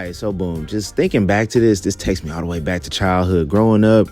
right, so boom, just thinking back to this takes me all the way back to childhood, growing up,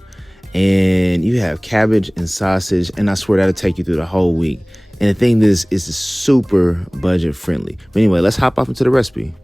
and you have cabbage and sausage, and I swear that'll take you through the whole week. And the thing is super budget friendly. But anyway, let's hop off into the recipe.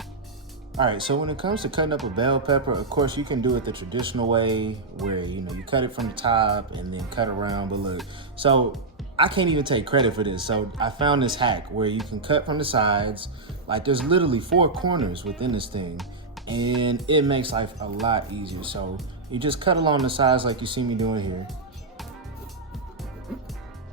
All right, so when it comes to cutting up a bell pepper, of course, you can do it the traditional way where, you cut it from the top and then cut around. But look, so I can't even take credit for this. So I found this hack where you can cut from the sides. Like there's literally 4 corners within this thing, and it makes life a lot easier. So you just cut along the sides like you see me doing here.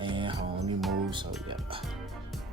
And hold on, let me move. So yeah,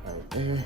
right there,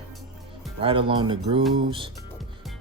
right along the grooves.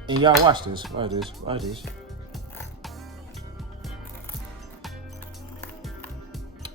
And y'all watch this, watch this.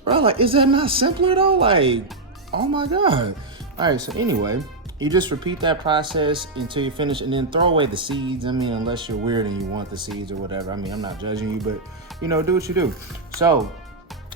Bro, like, is that not simpler though? Like, oh my God. All right, so anyway, you just repeat that process until you finish, and then throw away the seeds. I mean, unless you're weird and you want the seeds or whatever. I mean, I'm not judging you, but do what you do. So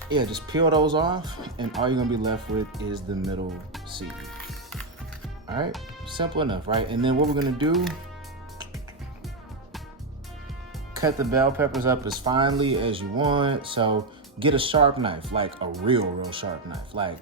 yeah, just peel those off, and all you're gonna be left with is the middle seed. All right, simple enough, right? And then what we're gonna do, cut the bell peppers up as finely as you want. So get a sharp knife, like a real sharp knife. Like,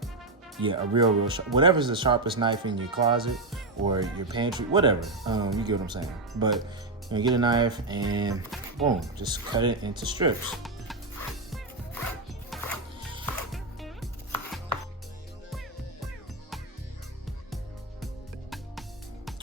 yeah, a real sharp, whatever's the sharpest knife in your closet or your pantry, whatever, you get what I'm saying. But get a knife and boom, just cut it into strips.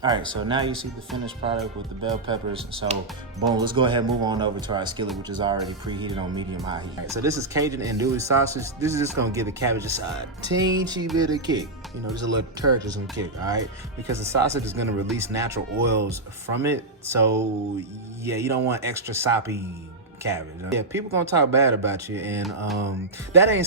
All right, so now you see the finished product with the bell peppers. So boom, let's go ahead and move on over to our skillet, which is already preheated on medium-high heat. All right, so this is Cajun andouille sausage. This is just gonna give the cabbage a teensy bit of kick, just a little tourism kick, all right? Because the sausage is gonna release natural oils from it. So yeah, you don't want extra soppy cabbage. Yeah, people gonna talk bad about you, and that ain't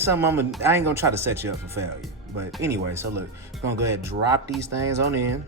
something I ain't gonna try to set you up for failure. But anyway, so look, we're gonna go ahead and drop these things on in.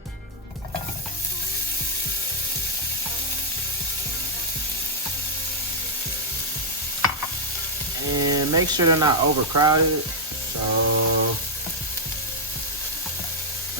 And make sure they're not overcrowded. So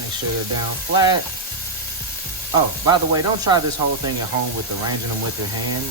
make sure they're down flat. Oh, by the way, don't try this whole thing at home with arranging them with your hand.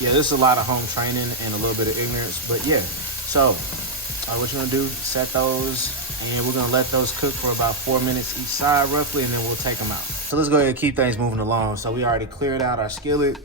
Yeah, this is a lot of home training and a little bit of ignorance, but yeah. So what you're gonna do, set those, and we're gonna let those cook for about 4 minutes each side roughly, and then we'll take them out. So let's go ahead and keep things moving along. So we already cleared out our skillet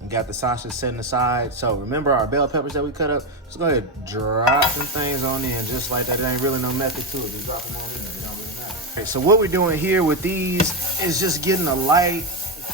and got the sausage set aside. So remember our bell peppers that we cut up? Just go ahead and drop some things on in just like that. There ain't really no method to it. Just drop them on in there. It don't really matter. Okay, so what we're doing here with these is just getting a light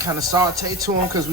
kind of saute to them, because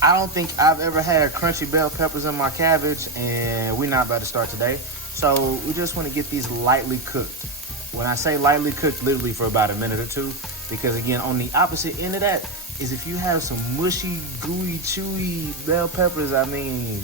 I don't think I've ever had crunchy bell peppers in my cabbage, and we're not about to start today. So we just want to get these lightly cooked. When I say lightly cooked, literally for about a minute or two, because again, on the opposite end of that is if you have some mushy, gooey, chewy bell peppers, I mean,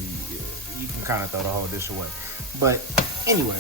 you can kind of throw the whole dish away. But anyway,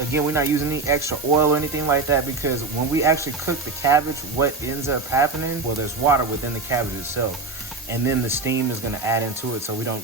again, we're not using any extra oil or anything like that, because when we actually cook the cabbage, what ends up happening, well, there's water within the cabbage itself, and then the steam is gonna add into it, so you don't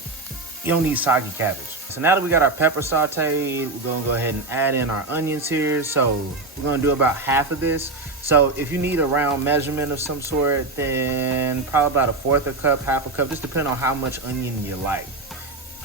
need soggy cabbage. So now that we got our pepper sauteed, we're gonna go ahead and add in our onions here. So we're gonna do about half of this. So if you need a round measurement of some sort, then probably about 1/4 cup, 1/2 cup, just depending on how much onion you like.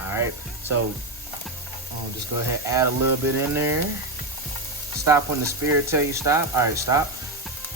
All right, so I'll just go ahead, add a little bit in there. Stop when the spirit tell you stop. All right, stop.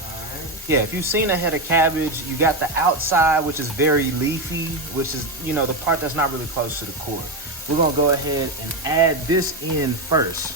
All right. Yeah, if you've seen a head of cabbage, you got the outside, which is very leafy, which is, the part that's not really close to the core. We're gonna go ahead and add this in first,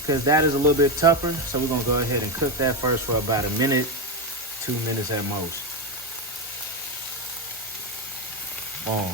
because that is a little bit tougher. So we're gonna go ahead and cook that first for about 1 minute, 2 minutes at most. Boom.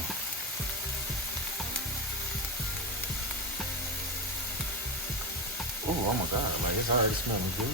Oh my God, like it's already smelling good.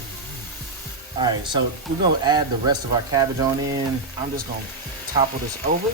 All right, so we're gonna add the rest of our cabbage on in. I'm just gonna topple this over,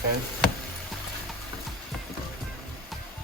okay?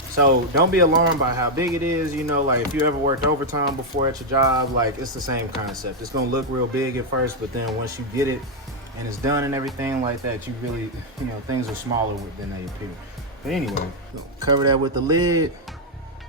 So don't be alarmed by how big it is. Like if you ever worked overtime before at your job, like it's the same concept. It's gonna look real big at first, but then once you get it and it's done and everything like that, you really, things are smaller than they appear. But anyway, cover that with the lid.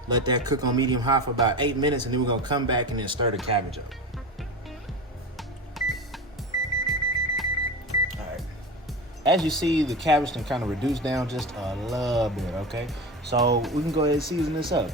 Let that cook on medium high for about 8 minutes, and then we're gonna come back and then stir the cabbage up. as you see, the cabbage can kind of reduce down just a little bit, okay? So we can go ahead and season this up.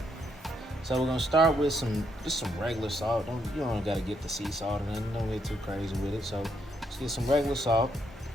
So we're gonna start with just some regular salt. You don't gotta get the sea salt or nothing. Don't get too crazy with it. So let's get some regular salt.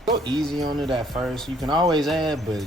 Go easy on it at first. You can always add, but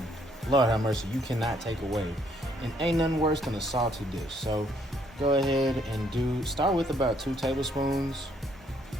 Lord have mercy, you cannot take away. And ain't nothing worse than a salty dish. So go ahead and start with about 2 tablespoons,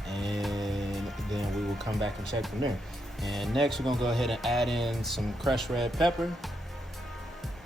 and then we will come back and check from there. And next we're gonna go ahead and add in some crushed red pepper.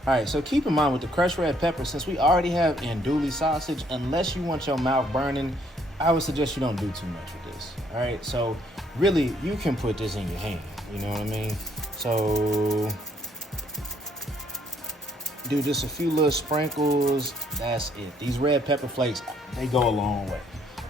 All right, so keep in mind with the crushed red pepper, since we already have andouille sausage, unless you want your mouth burning, I would suggest you don't do too much with this. All right, so really you can put this in your hand, you know what I mean? So do just a few little sprinkles, that's it. These red pepper flakes, they go a long way,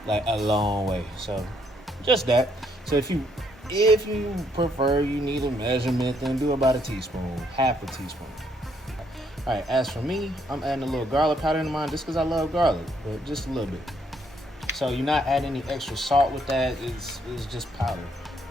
like a long way. So just that. So if you prefer, you need a measurement, then do about a teaspoon, half a teaspoon. All right, as for me, I'm adding a little garlic powder into mine just because I love garlic, but just a little bit. So you're not adding any extra salt with that. It's just powder.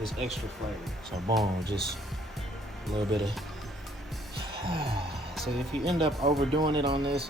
It's extra flavor. So boom, just a little bit of. So if you end up overdoing it on this,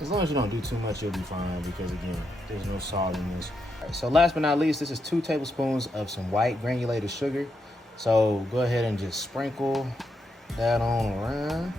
as long as you don't do too much, you'll be fine, because again, there's no salt in this. All right, so last but not least, this is 2 tablespoons of some white granulated sugar. So go ahead and just sprinkle that on around.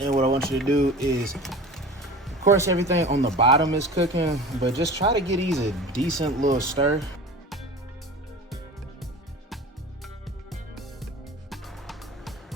And what I want you to do is, of course, everything on the bottom is cooking, but just try to get these a decent little stir.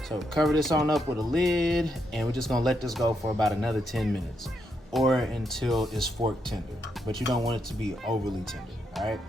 So cover this on up with a lid, and we're just gonna let this go for about another 10 minutes or until it's fork tender, but you don't want it to be overly tender, all right?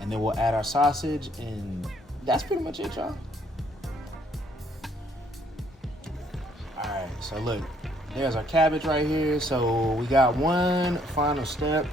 And then we'll add our sausage, and that's pretty much it, y'all. All right, so look, there's our cabbage right here. So we got one final step.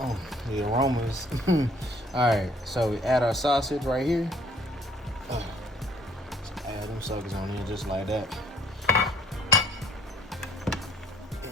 Oh, the aromas. All right, so we add our sausage right here. Just add them suckers on here just like that.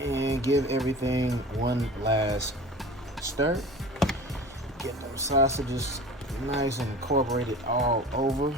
And give everything one last stir. Get them sausages nice and incorporated all over.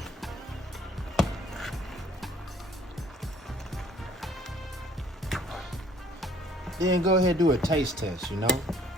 Then go ahead and do a taste test, you know?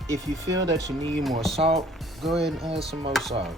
If you feel that you need more salt, go ahead and add some more salt.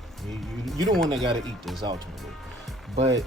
You're the one that gotta eat this ultimately. But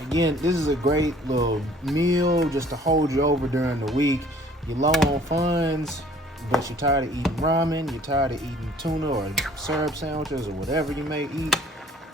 again, this is a great little meal just to hold you over during the week. You're low on funds, but you're tired of eating ramen, you're tired of eating tuna or syrup sandwiches or whatever you may eat.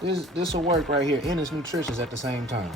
This will work right here, and it's nutritious at the same time.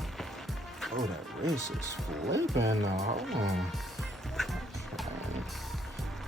Oh, that wrist is flipping now. Hold on.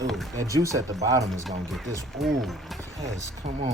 Ooh, that juice at the bottom is gonna get this. Ooh, yes, come on.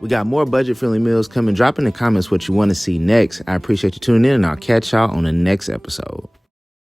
We got more budget-friendly meals coming. Drop in the comments what you want to see next. I appreciate you tuning in, and I'll catch y'all on the next episode.